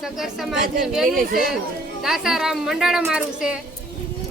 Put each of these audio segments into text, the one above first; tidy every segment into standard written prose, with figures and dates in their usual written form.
સગર સમાજની બેની છે. દાસારામ મંડળ અમારું છે.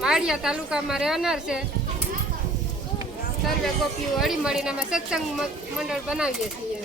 માળિયા તાલુકામાં રહેનાર છે. સર્વે ગોપીઓ હળી મળીને અમે સત્સંગ મંડળ બનાવીએ છીએ.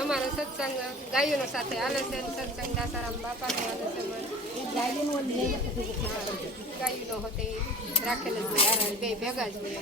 અમારો સત્સંગ ગાયોનો સાથે હાલે છે. સત્સંગ દાસારામ બાપાનો હાલે છે. ગાયનો હોતે રાખેલ જ હોય. બે ભેગા જ હોય.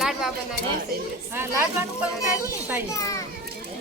લાડવા બનાવીએ છીએ. લાડવાનું પણ ઉતાર્યું ને ભાઈ.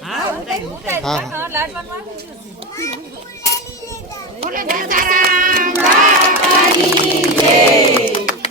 હા લાડવાનું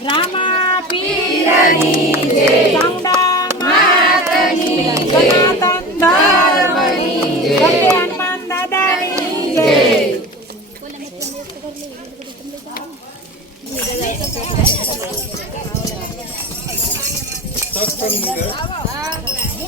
રામા પીરની જય, ચામુંડા માતની જય, સનાતન ધર્મની જય, હનુમાન દાદાની જય.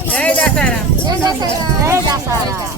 જય દાસારામ. જય દાસારામ.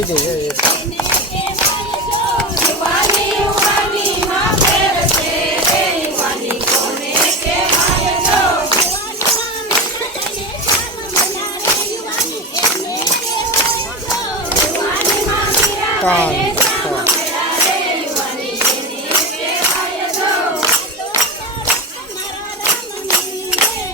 કહી દે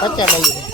પચાસ લઈ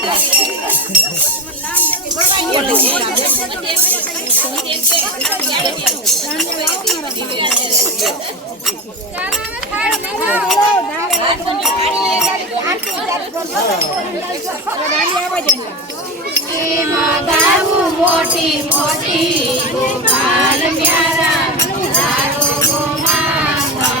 મોટી મોટી ગોપાલ પ્યારા તારો ગોમાતા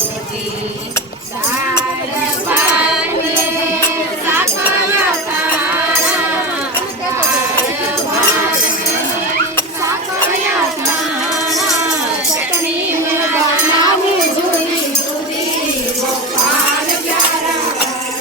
મોટી સાર પાને સાકલા તારા સાર પાને સાકલા તારા ચટણી મે બનાવું જુદી જુદી ગોપાલ પ્યારા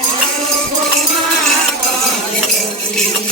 તારો ગોમાતા મોટી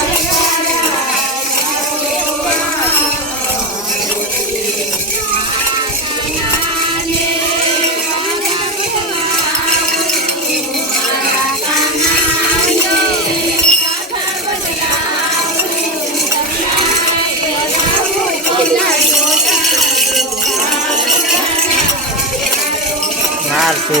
નાર છે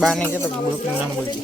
બાને કે તો ગ્રુપ નું નામ બોલજો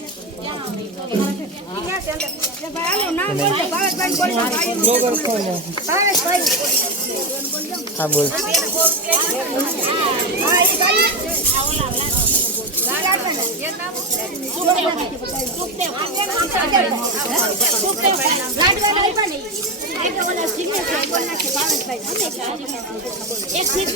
હા બોલ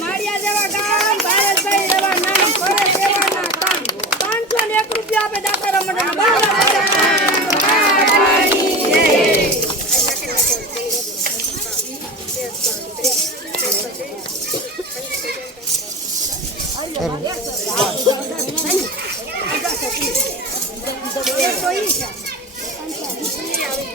માળિયા જેવા ગામ ભારતભાઈ એવા નામ કરે સેવાના કામ 501 રૂપિયા આપે દાતા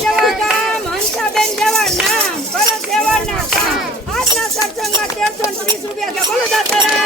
જેવા ગામ હંસાબેન જેવા નામ કરે સેવાના કામ આજના સત્સંગમાં 1330 રૂપિયા કે બોલો દાતારામ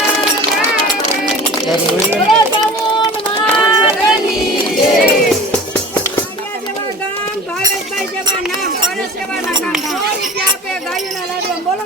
ભાવેશભાઈ જેવા નામ કરે સેવાના કામ 100 રૂપિયા આપે ગાયોના લાડવા બોલો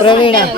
પ્રવીણા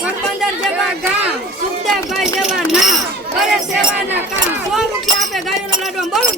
પોરબંદર જેવા ગામ સુખદેવભાઈ જેવા નામ કરે સેવાના કામ 100 રૂપિયા આપે ગાયોના લાડવા બોલો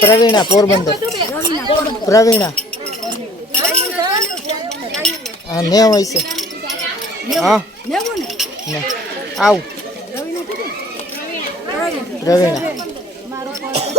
પ્રવીણા પોરબંદર પ્રવીણા હા ને હોય છે હા ને આવ પ્રવીણા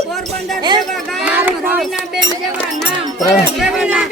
પોરબંદર જેવા ગામ રવિનાબેન જેવા નામ પ્રવીણા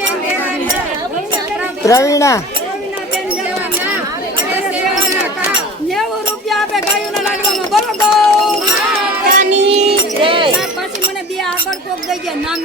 રવિનાબેન જેવા નામ કરે સેવાના કામ 90 રૂપિયા આપે ગાયોના લાડવામાં બોલો ગૌ માતાની જય પછી મને બે આગળ કોક દઈ ગયા નામ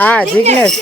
હા જિગ્નેશ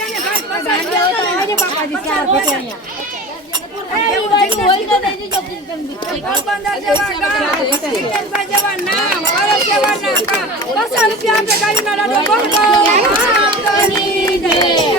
પોરબંદર જેવા ગામ સિકંદરભાઈ જેવા નામ કરે સેવાના કામ 50 રૂપિયા આપે ગાયોના લાડવા બોલો માતાની જય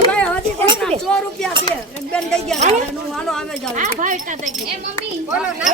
ભાઈ હજી કોકના 100 રૂપિયા છે બેન દઈ ગયા હાલો આવે જાવ હા ભાઈ તા દઈ એ મમ્મી બોલો નામ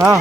હા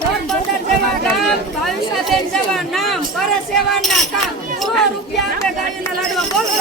પોરબંદર જેવા ગામ ભાવિસાબેન જેવા નામ કરે સેવાના કામ 100 રૂપિયા આપે ગાયોના લાડવા બોલો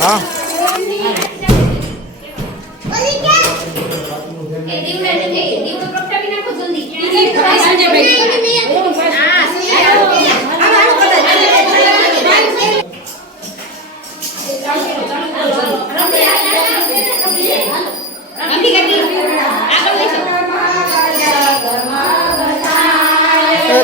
હા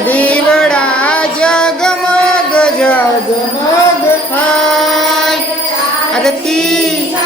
દીવડા જગમગ જગમગ થાય આરતી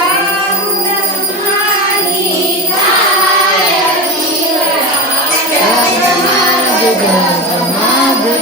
જગમગ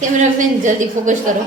કેમેરામેન જલ્દી ફોકસ કરો.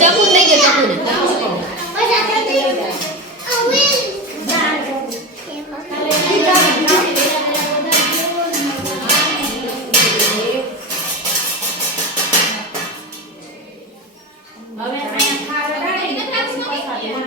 ચાકુ નહીં કે ચાકુ નહીં.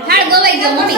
થાળ ગવાઈ ગયો મમ્મી.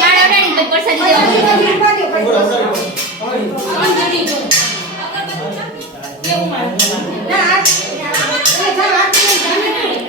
થાળ અડાડી તો પરસાદી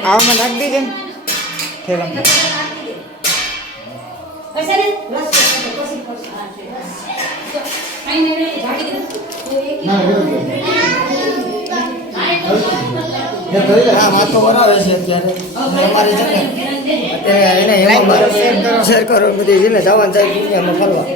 આમાં નાખી દીધે ને થેલામાં. હા માથો વરાવે છે અત્યારે અમારી છે ને અત્યારે એને એમાં શેર કરો બધી છે ને જવાન થાય દુનિયામાં ફરવા.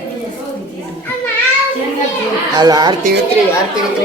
હાલો આરતી ઉતરી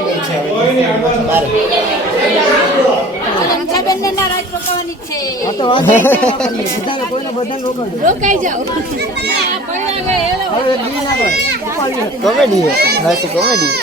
ગઈ છે હવે. બારે. રક્ષાબંધન ના રાત રોકાવાની છે. આ તો વાત છે બધાને કોઈને બધાને રોકાડો. રોકાઈ જાઓ. હવે દી ના કર કોમેડી હે નાસી કોમેડી.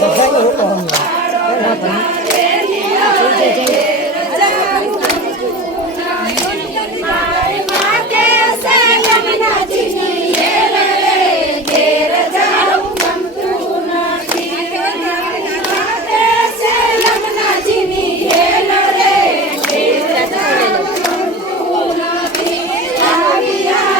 બધાને રોકાવાનું.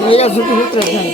મેરા સુધી ઉતરે જાય.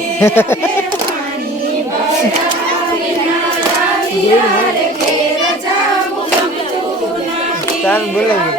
તાર બોલાવી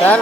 તાર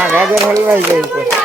હા ગાજર હલવાઈ ગઈ છે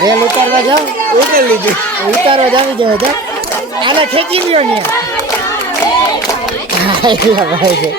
રેલ ઉતારવા જાવ ઉતરી લીધી ઉતારવા જાવી જાય આને ખેંચી લ્યો ને ભાઈ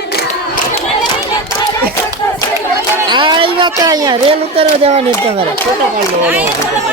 આવ્યા હતા અહીંયા રેલ ઉતારવા જવાની તમારે ફોટો પાડી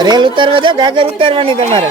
રેલ ઉતારવા જાવ ગાગર ઉતારવાની તમારે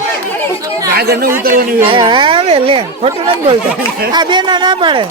ગાગર ન ઉતારવાની આવે લે ખોટું નથી બોલતા આ બેન ના પાડે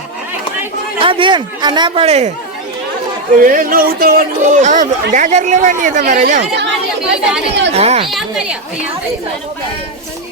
આ બેન આ ના પાડે ગાગર લેવાની તમારે જાઓ હા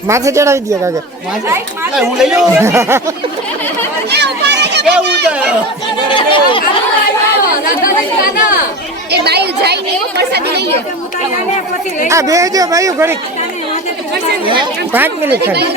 માથે ચડાવી દો ગાગર હું લઈ લઉં આ બે જો ભાઈ ઘડી 5 મિનિટ ખાલી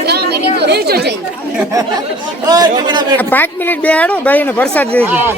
5 મિનિટ બે હાડો ભાઈ નો વરસાદ જોઈ ગયો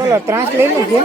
ઓલો ત્રાસ લઈ લો કેમ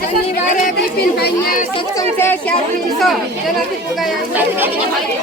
શનિવારે બિપિનભાઈને સત્સંગ છે 4 થી 6 તેનાથી બિપિનભાઈ નામ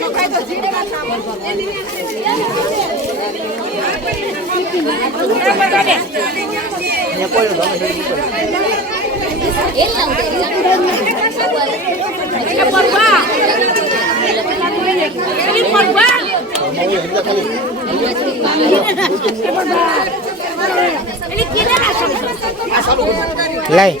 લઈ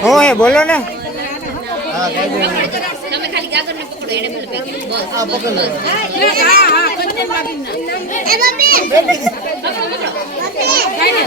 હું એ બોલો ને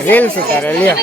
રેલ છે તારે લ્યો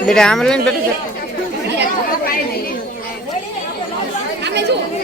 બેટા આમ લઈને બેઠો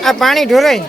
આ પાણી ઢોરાય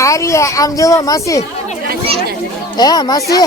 આર્યા આમ જોવો માસી માસી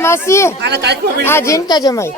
માસી આ જીનકા જમાઈ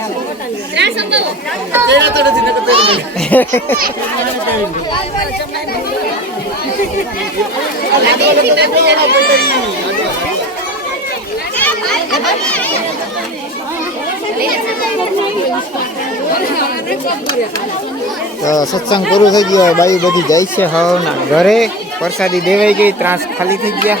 તો સત્સંગ પૂરું થઈ ગયો બાઈ બધી જાય છે હવના ઘરે પ્રસાદી દેવાઈ ગઈ ત્રાસ ખાલી થઈ ગયા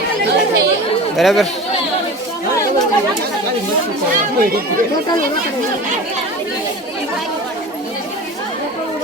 બરાબર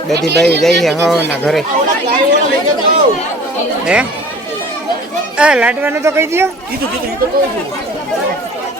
બધી બાઈ જાય છે હવના ઘરે હે લાડવાનું તો કહી દો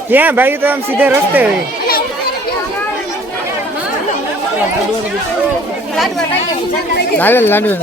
ક્યાં ભાઈ તો આમ સીધા રસ્તે હોય લાડવાનું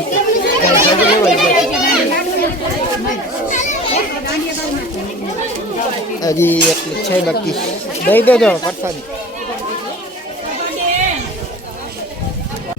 હજી એટલું છે બાકી દઈ દેજો પ્રસાદી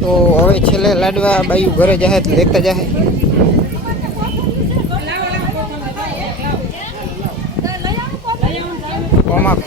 તો હવે છેલ્લે લાડવા બાયું ઘરે જાય લેતા જાય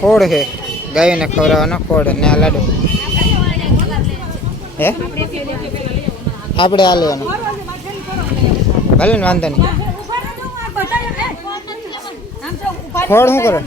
ખોડ છે ગાયોને ખવડાવવાનો ખોડ ને આ લાડુ હે આપણે આ લેવાનું ભલે ને વાંધો નહીં ખોડ શું કરો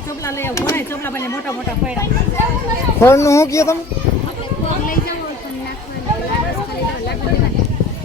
ખોડનું શું કહો તમે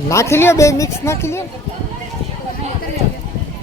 નાખી લ્યો બે મિક્સ નાખી લ્યો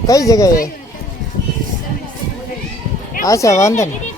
કઈ જગ્યાએ અચ્છા વાંધો નહીં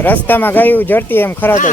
રસ્તામાં ગાયું જડતી એમ ખરાવતો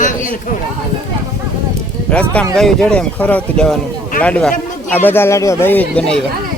રસ્તામાં ગાયું જડે એમ ખરાવતું જવાનું લાડવા આ બધા લાડવા ગાયું જ બનાવ્યા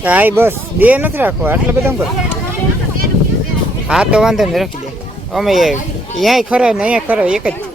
કાંઈ બસ બે નથી રાખવા આટલા બધા બસ હા તો વાંધો નહીં રાખી દે અમે અહીંયા ખરા ને અહીંયા ખરા એક જ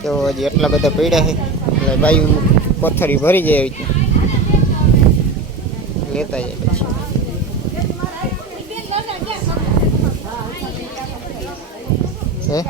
તો હજી એટલા બધા પડ્યા છે એટલે બાયું પથ્થરી ભરી જાય એવી રીતના લેતા જાય પછી હે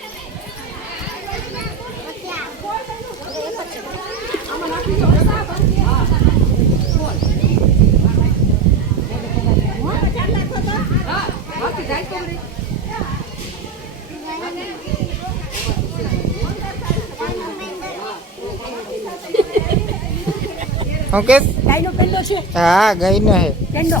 ઓકે ગાયનો પેંડો છે હા ગાયનો હે પેંડો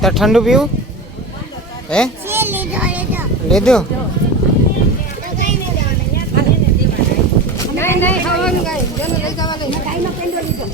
તો ઠંડુ પીવું હે લીધું નહીં ખાવાનું ગાય જેને લઈ જવા લઈ ગાયનો પેંડો લીધો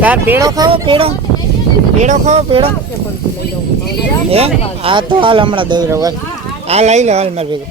તાર પેડો ખાવો પેડો પેડો ખાવો પેડો હે આ તો હાલ હમણાં દઈ રહ્યો આ લઈ લે હાલ મારે ભેગું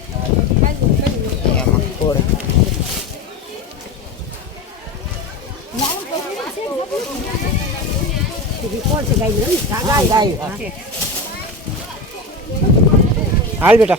એમાં ખોડે હાલ બેટા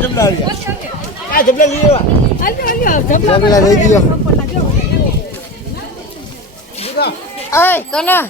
જબલા લઈ ગયો કના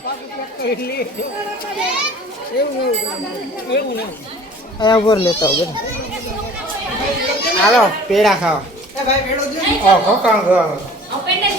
અહીંયા ઉપર લેતા આવો બેન હાલો પેડા ખાવા ઓહો કામ ગયો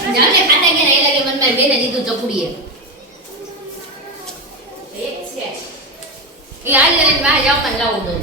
જાને ખાતા ગયા એ લાગે મનમાં બેને દીધું ચપુડીએ એક છે એ હાલ લઈને બહાર જાવ પણ લાવું દઉં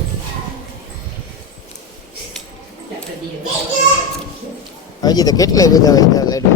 હજી તો કેટલાય બધા હોય લાડુ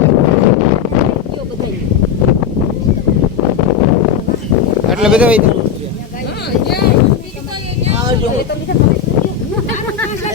આટલા બધા હોય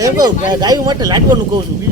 એમ કહું ગાયું માટે લાડવાનું કહું છું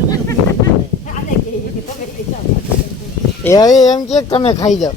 એમ કે તમે ખાઈ જાઓ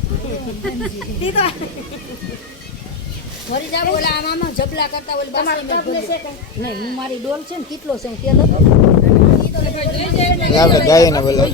ફરી જા બોલા આમાં જબલા કરતા બોલ નહીં હું મારી ડોલ છે ને કેટલો છે તેલ હતો આપણે ગાયને બોલાવ